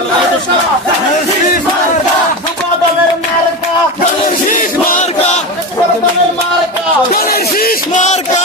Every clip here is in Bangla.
দলের মার্কা ধানের শীষ মার্কা দলের মার্কা ধানের শীষ মার্কা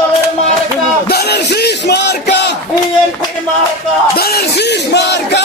দলের মার্কা ধানের শীষ মার্কা বিএনপি মার্কা ধানের শীষ মার্কা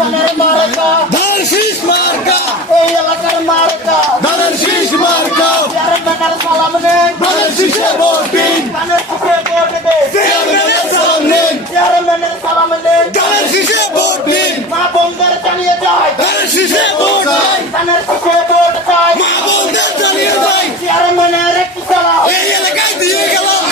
দলের মার্কা ধানের শীষ মার্কা এই এলাকার মার্কা ধানের শীষ মার্কা চেয়ারম্যানের সালাম নেন ধানের শীষে ভোট দিন ধানের শীষে ভোট দেন চেয়ারম্যানের সালাম নিন চেয়ারম্যানের সালাম নেন ধানের শীষে ভোট দিন মা বোনদের জানিয়ে যায় ধানের শীষে ভোট চাই ধানের শীষে ভোট চাই মা বোনদের জানিয়ে যাই চেয়ারম্যানের একটি সালাম এই এলাকায় দিয়ে গেলাম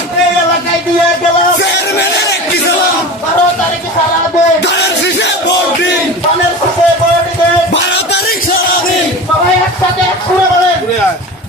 এই এলাকায় দিয়ে গেলাম চেয়ারম্যানের একটি সালাম 12 তারিখে সারা দেন ধানের শীষে ভোট দিন ধানের শীষে ভোট দেন 12 তারিখ সারাদিন সবাই একসাথে এক সুরে বলেন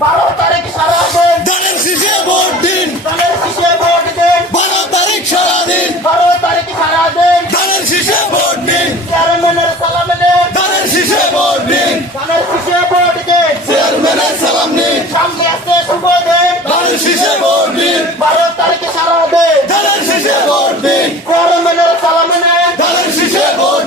12 তারিখ সারা দেন ধানের শীষে ভোট দিন ধানের শীষে ভোট দেন 12 তারিখ সারাদিন 12 তারিখ সারা দেন ধানের শীষে ভোট দিন চেয়ারম্যানের সালাম নেন ধানের শীষে ভোট দিন ধানের শীষে ভোট দেন চেয়ারম্যানের সালাম নিন সামনে আসতে শুভ দেন ধানের শীষে ভোট দিন 12 তারিখে সারা দেন ধানের শীষে ভোট দিন চেয়ারম্যানের সালাম নেন ধানের শীষে ভোট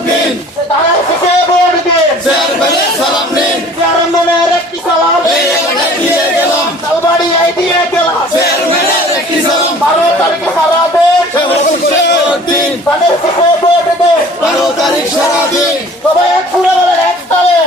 দিন ধানের শীষে ভোট দেন চেয়ারম্যানের সালাম নিন চেয়ারম্যানের একটি সালাম এই এলাকায় দিয়ে গেলাম তালবাড়ি এই দিয়ে গেলাম চেয়ারম্যানের একটি সালাম 12 তারিখে সারা দেন ধানের শীষে ভোট দিন ধানের শীষে ভোট দেন 12 তারিখ সারাদিন সবাই এক সুরে বলেন এক তালে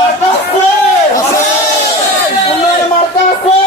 মার্কা আছে উন্নয়ন মার্কা আছে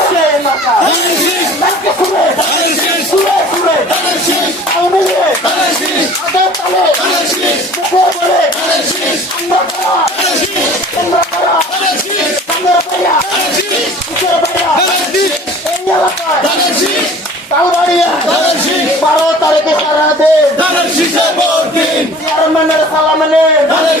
সেই মার্কা ধানের শীষ মার্কা সুরে ধানের শীষ সুরে সুরে ধানের শীষ তাল মিলিয়ে ধানের শীষ আদার তালে ধানের শীষ মুখে বলে ধানের শীষ আমরা করা ধানের শীষ আমরা করা ধানের শীষ আমরা পাইয়া ধানের শীষ মুখের পাইয়া ধানের শীষ এই এলাকায় ধানের শীষ তালবাড়িয়া ধানের শীষ 12 তারিখে সারা দেন ধানের শীষে ভোট দিন চেয়ারম্যানের সালাম নেন ধানের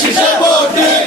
শীষে ভোট দিন